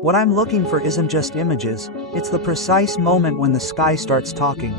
What I'm looking for isn't just images, it's the precise moment when the sky starts talking.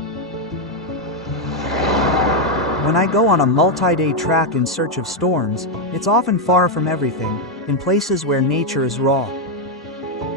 When I go on a multi-day track in search of storms, it's often far from everything, in places where nature is raw.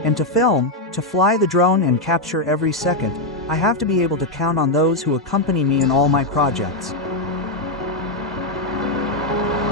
And to film, to fly the drone and capture every second, I have to be able to count on those who accompany me in all my projects.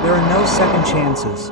There are no second chances.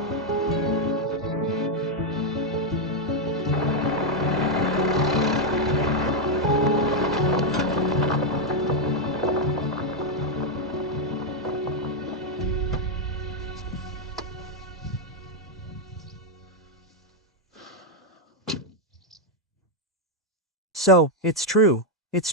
So, it's true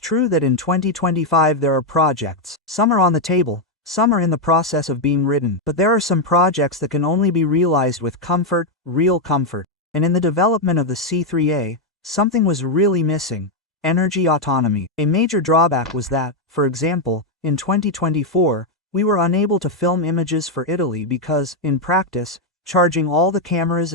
that in 2025 there are projects. Some are on the table, some are in the process of being written, but there are some projects that can only be realized with comfort, real comfort. And in the development of the C3A, something was really missing: energy autonomy. A major drawback was that, for example, in 2024, we were unable to film images for Italy because, in practice, charging all the cameras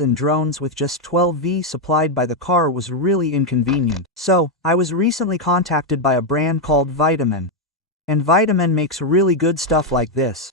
and drones with just 12V supplied by the car was really inconvenient. So, I was recently contacted by a brand called VTOMAN. And VTOMAN makes really good stuff like this.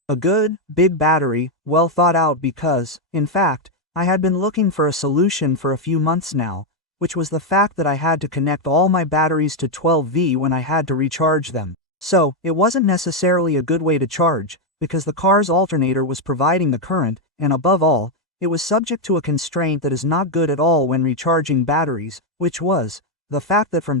A good, big battery, well thought out because, in fact, I had been looking for a solution for a few months now, which was the fact that I had to connect all my batteries to 12V when I had to recharge them. So, it wasn't necessarily a good way to charge, because the car's alternator was providing the current, and above all, it was subject to a constraint that is not good at all when recharging batteries, which was the fact that from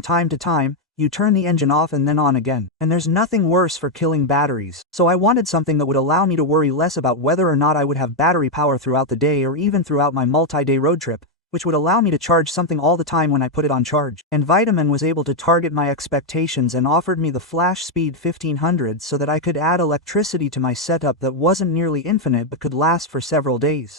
time to time, you turn the engine off and then on again. And there's nothing worse for killing batteries. So I wanted something that would allow me to worry less about whether or not I would have battery power throughout the day or even throughout my multi-day road trip, which would allow me to charge something all the time when I put it on charge. And VTOMAN was able to target my expectations and offered me the FlashSpeed 1500 so that I could add electricity to my setup that wasn't nearly infinite but could last for several days.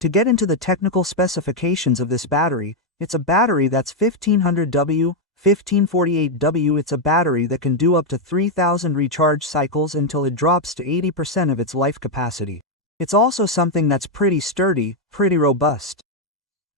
To get into the technical specifications of this battery, it's a battery that's 1500W, 1548W. It's a battery that can do up to 3000 recharge cycles until it drops to 80% of its life capacity. It's also something that's pretty sturdy, pretty robust.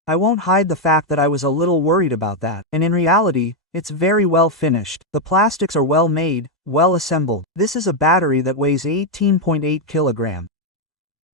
I won't hide the fact that I was a little worried about that, and in reality, it's very well finished. The plastics are well made, well assembled. This is a battery that weighs 18.8 kilograms.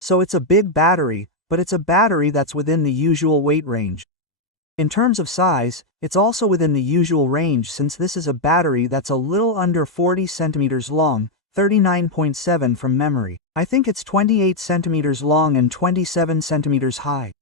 So it's a big battery, but it's a battery that's within the usual weight range. In terms of size, it's also within the usual range since this is a battery that's a little under 40 centimeters long, 39.7 from memory. I think it's 28 centimeters long and 27 centimeters high.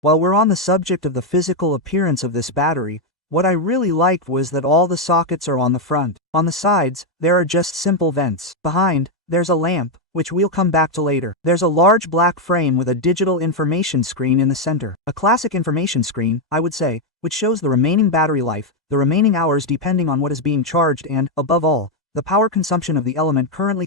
While we're on the subject of the physical appearance of this battery, what I really liked was that all the sockets are on the front. On the sides, there are just simple vents. Behind, there's a lamp, which we'll come back to later. There's a large black frame with a digital information screen in the center. A classic information screen, I would say, which shows the remaining battery life, the remaining hours depending on what is being charged and, above all, the power consumption of the element currently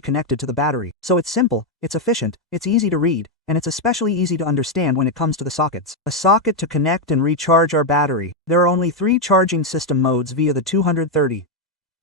connected to the battery. So it's simple, it's efficient, it's easy to read, and it's especially easy to understand when it comes to the sockets. A socket to connect and recharge our battery. There are only 3 charging system modes via the 230.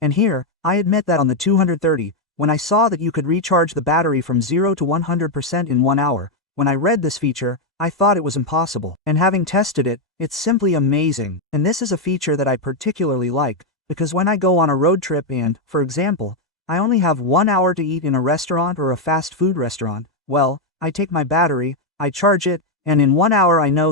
And here, I admit that on the 230, when I saw that you could recharge the battery from 0 to 100% in 1 hour, when I read this feature, I thought it was impossible. And having tested it, it's simply amazing. And this is a feature that I particularly like, because when I go on a road trip and, for example, I only have 1 hour to eat in a restaurant or a fast food restaurant, well, I take my battery, I charge it, and in 1 hour I know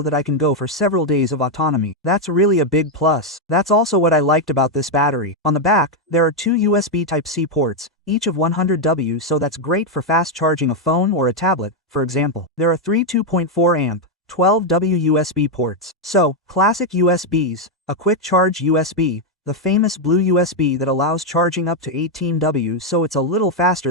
that I can go for several days of autonomy. That's really a big plus. That's also what I liked about this battery. On the back, there are 2 USB Type-C ports, each of 100W, so that's great for fast charging a phone or a tablet, for example. There are 3 2.4 amp, 12W USB ports. So, classic USBs, a quick charge USB, the famous blue USB that allows charging up to 18W, so it's a little faster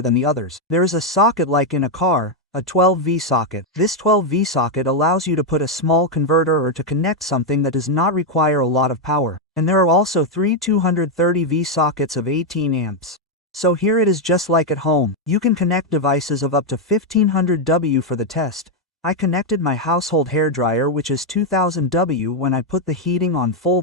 than the others. There is a socket like in a car, a 12V socket. This 12V socket allows you to put a small converter or to connect something that does not require a lot of power. And there are also 3 230V sockets of 18 amps. So here it is just like at home. You can connect devices of up to 1500W for the test. I connected my household hairdryer, which is 2000W. When I put the heating on full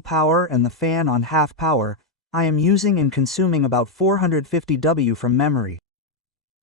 power and the fan on half power, I am using and consuming about 450W from memory.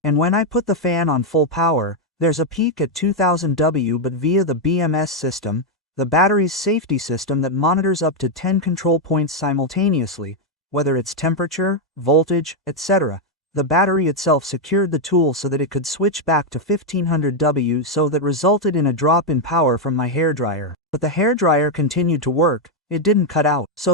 And when I put the fan on full power, There's a peak at 2000 W, but via the BMS system, the battery's safety system that monitors up to 10 control points simultaneously, whether it's temperature, voltage, etc. The battery itself secured the tool so that it could switch back to 1500 W, so that resulted in a drop in power from my hairdryer. But the hairdryer continued to work, it didn't cut out, so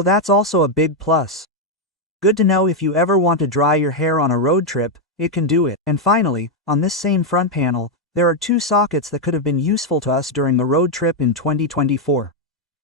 that's also a big plus. Good to know if you ever want to dry your hair on a road trip, it can do it. And finally, on this same front panel, there are 2 sockets that could have been useful to us during the road trip in 2024.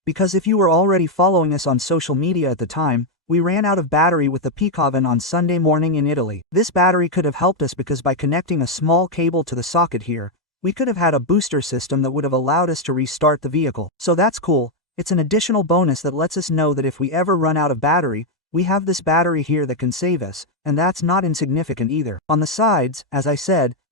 Because if you were already following us on social media at the time, we ran out of battery with the peak oven on Sunday morning in Italy. This battery could have helped us because by connecting a small cable to the socket here, we could have had a booster system that would have allowed us to restart the vehicle. So that's cool. It's an additional bonus that lets us know that if we ever run out of battery, we have this battery here that can save us, and that's not insignificant either. On the sides, as I said,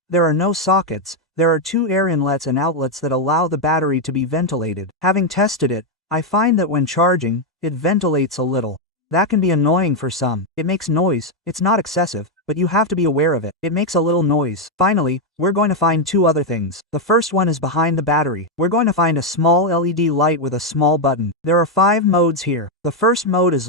there are no sockets. There are 2 air inlets and outlets that allow the battery to be ventilated. Having tested it, I find that when charging, it ventilates a little. That can be annoying for some. It makes noise. It's not excessive, but you have to be aware of it. It makes a little noise. Finally, we're going to find 2 other things. The first one is behind the battery. We're going to find a small LED light with a small button. There are 5 modes here. The first mode is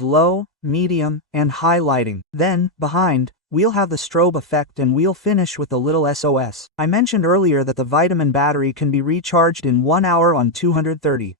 low, medium, and high lighting. Then, behind, we'll have the strobe effect, and we'll finish with the little SOS. I mentioned earlier that the VTOMAN battery can be recharged in 1 hour on 230.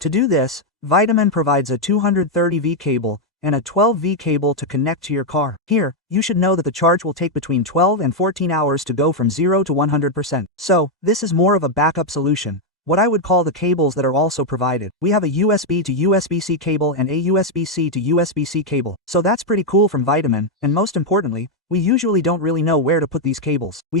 To do this, VTOMAN provides a 230V cable and a 12V cable to connect to your car. Here, you should know that the charge will take between 12 and 14 hours to go from 0 to 100%. So, this is more of a backup solution, what I would call the cables that are also provided. We have a USB to USB-C cable and a USB-C to USB-C cable. So that's pretty cool from VTOMAN, and most importantly, we usually don't really know where to put these cables. We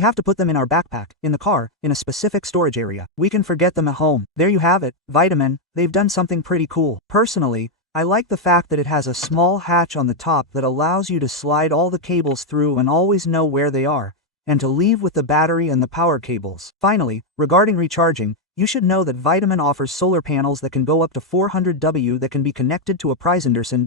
have to put them in our backpack, in the car, in a specific storage area. We can forget them at home. There you have it, VTOMAN, they've done something pretty cool. Personally, I like the fact that it has a small hatch on the top that allows you to slide all the cables through and always know where they are, and to leave with the battery and the power cables. Finally, regarding recharging, you should know that VTOMAN offers solar panels that can go up to 400 W that can be connected to a Preisenderson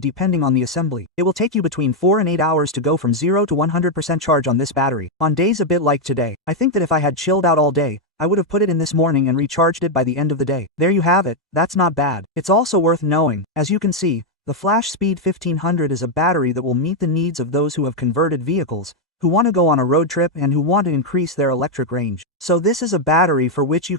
depending on the assembly. It will take you between 4 and 8 hours to go from 0 to 100% charge on this battery. On days a bit like today, I think that if I had chilled out all day, I would have put it in this morning and recharged it by the end of the day. There you have it, that's not bad. It's also worth knowing, as you can see, the FlashSpeed 1500 is a battery that will meet the needs of those who have converted vehicles, who want to go on a road trip and who want to increase their electric range. So this is a battery for which you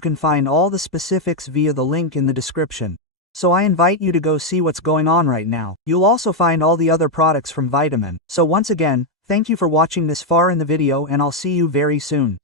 can find all the specifics via the link in the description. So I invite you to go see what's going on right now. You'll also find all the other products from VTOMAN. So once again, thank you for watching this far in the video, and I'll see you very soon.